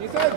आज का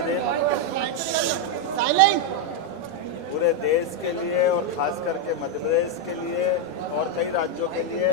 दिन पूरे देश के लिए और खास करके मध्य प्रदेश के लिए और कई राज्यों के लिए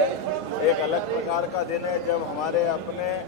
एक अलग प्रकार का दिन है, जब हमारे अपने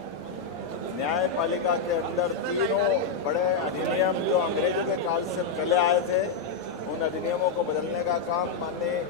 न्यायपालिका के अंदर तीनों बड़े अधिनियम जो अंग्रेजों के काल से चले आए थे, उन अधिनियमों को बदलने का काम माननीय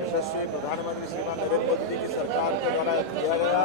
यशस्वी प्रधानमंत्री श्रीमान नरेंद्र मोदी की सरकार के द्वारा किया गया।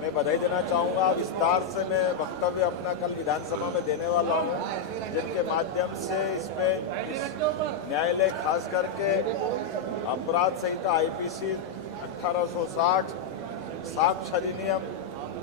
मैं बधाई देना चाहूँगा। विस्तार से मैं वक्तव्य अपना कल विधानसभा में देने वाला हूँ, जिनके माध्यम से इसमें न्यायालय खास करके अपराध संहिता आईपीसी 1860, साक्ष्य अधिनियम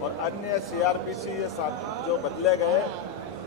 और अन्य सीआरपीसी ये जो बदले गए,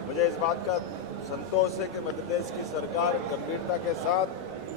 मुझे इस बात का संतोष है कि मध्य प्रदेश की सरकार गंभीरता के साथ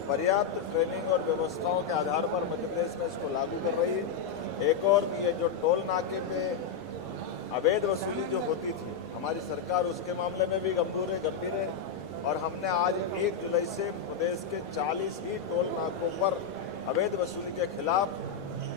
पर्याप्त ट्रेनिंग और व्यवस्थाओं के आधार पर मध्य प्रदेश में इसको लागू कर रही है। एक और ये जो टोल नाके पे अवैध वसूली जो होती थी, हमारी सरकार उसके मामले में भी गंभीर है और हमने आज 1 जुलाई से प्रदेश के 40 ही टोल नाकों पर अवैध वसूली के खिलाफ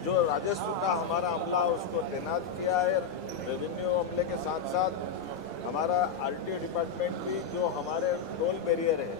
जो राजस्व का हमारा अमला उसको तैनात किया है। रेवेन्यू अमले के साथ साथ हमारा आरटीओ डिपार्टमेंट भी जो हमारे टोल बैरियर है,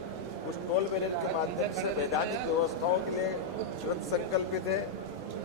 उस टोल बैरियर के माध्यम से वैधानिक व्यवस्थाओं के लिए कृत संकल्पित है।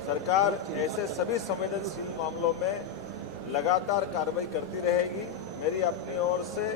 सरकार ऐसे सभी संवेदनशील मामलों में लगातार कार्रवाई करती रहेगी। मेरी अपनी ओर से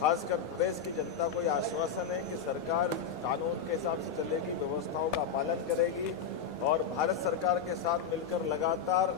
खासकर प्रदेश की जनता को यह आश्वासन है कि सरकार कानून के हिसाब से चलेगी, व्यवस्थाओं का पालन करेगी और भारत सरकार के साथ मिलकर लगातार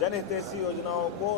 जनहितैषी योजनाओं को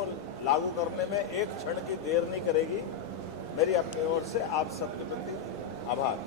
लागू करने में एक क्षण की देर नहीं करेगी। मेरी अपनी ओर से आप सबके प्रति आभार।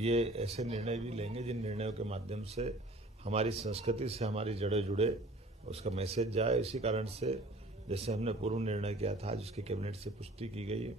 ये ऐसे निर्णय भी लेंगे जिन निर्णयों के माध्यम से हमारी संस्कृति से हमारी जड़ें जुड़े, उसका मैसेज जाए। इसी कारण से जैसे हमने पूर्व निर्णय किया था, जिसकी कैबिनेट से पुष्टि की गई,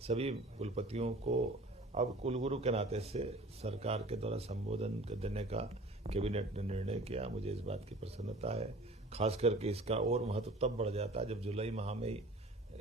सभी कुलपतियों को अब कुलगुरु के नाते से सरकार के द्वारा संबोधन देने का कैबिनेट ने निर्णय किया। मुझे इस बात की प्रसन्नता है। खास करके इसका और महत्व तब बढ़ जाता है जब जुलाई माह में ही,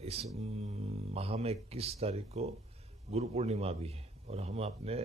इस माह में 21 तारीख को गुरु पूर्णिमा भी है और हम अपने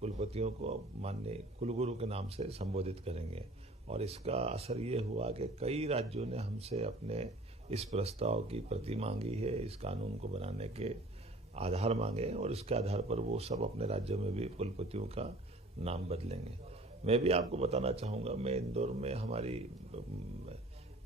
कुलपतियों को माननीय कुलगुरु के नाम से संबोधित करेंगे। और इसका असर ये हुआ कि कई राज्यों ने हमसे अपने इस प्रस्ताव की प्रति मांगी है, इस कानून को बनाने के आधार मांगे और इसके आधार पर वो सब अपने राज्यों में भी कुलपतियों का नाम बदलेंगे। मैं भी आपको बताना चाहूँगा, मैं इंदौर में हमारी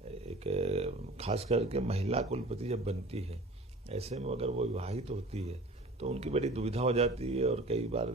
एक खास करके महिला कुलपति जब बनती है, ऐसे में अगर वो विवाहित होती है तो उनकी बड़ी दुविधा हो जाती है और कई बार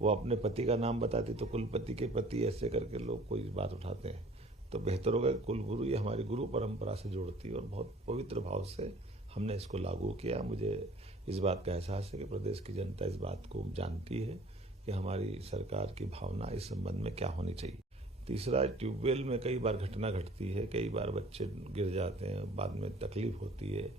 वो अपने पति का नाम बताती तो कुलपति के पति ऐसे करके लोग कोई बात उठाते हैं। तो बेहतर होगा कुलगुरु ये हमारी गुरु परंपरा से जोड़ती है और बहुत पवित्र भाव से हमने इसको लागू किया। मुझे इस बात का एहसास है कि प्रदेश की जनता इस बात को जानती है कि हमारी सरकार की भावना इस संबंध में क्या होनी चाहिए। तीसरा, ट्यूबवेल में कई बार घटना घटती है, कई बार बच्चे गिर जाते हैं, बाद में तकलीफ होती है,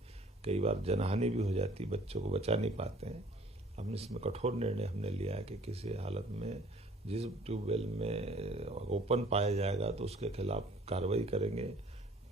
कई बार जनहानि भी हो जाती है, बच्चों को बचा नहीं पाते हैं। हमने इसमें कठोर निर्णय हमने लिया है कि किसी हालत में जिस ट्यूबवेल में ओपन पाया जाएगा तो उसके खिलाफ कार्रवाई करेंगे।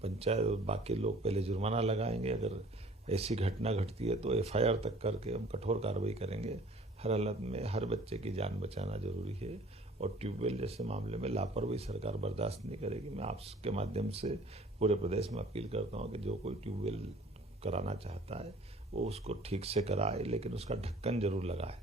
पंचायत और बाकी लोग पहले जुर्माना लगाएंगे, अगर ऐसी घटना घटती है तो एफआईआर तक करके हम कठोर कार्रवाई करेंगे। हर हालत में हर बच्चे की जान बचाना जरूरी है और ट्यूबवेल जैसे मामले में लापरवाही सरकार बर्दाश्त नहीं करेगी। मैं आपके माध्यम से पूरे प्रदेश में अपील करता हूँ कि जो कोई ट्यूबवेल कराना चाहता है वो उसको ठीक से कराए, लेकिन उसका ढक्कन जरूर लगाए,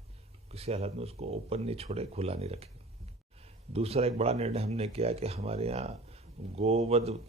किसी हालत में उसको ओपन नहीं छोड़े, खुला नहीं रखे। दूसरा एक बड़ा निर्णय हमने किया कि हमारे यहाँ गोवध,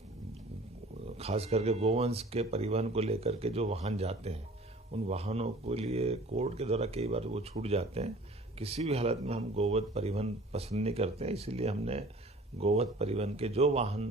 खास करके गोवंश के परिवहन को लेकर के जो वाहन जाते हैं, उन वाहनों के लिए कोर्ट के द्वारा कई बार वो छूट जाते हैं। किसी भी हालत में हम गोवध परिवहन पसंद नहीं करते हैं, इसीलिए हमने गोवध परिवहन के जो वाहन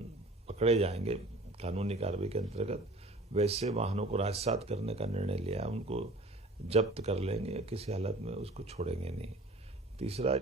पकड़े जाएंगे कानूनी कार्रवाई के अंतर्गत, वैसे वाहनों को राजसात करने का निर्णय लिया। उनको जब्त कर लेंगे, किसी हालत में उसको छोड़ेंगे नहीं। तीसरा,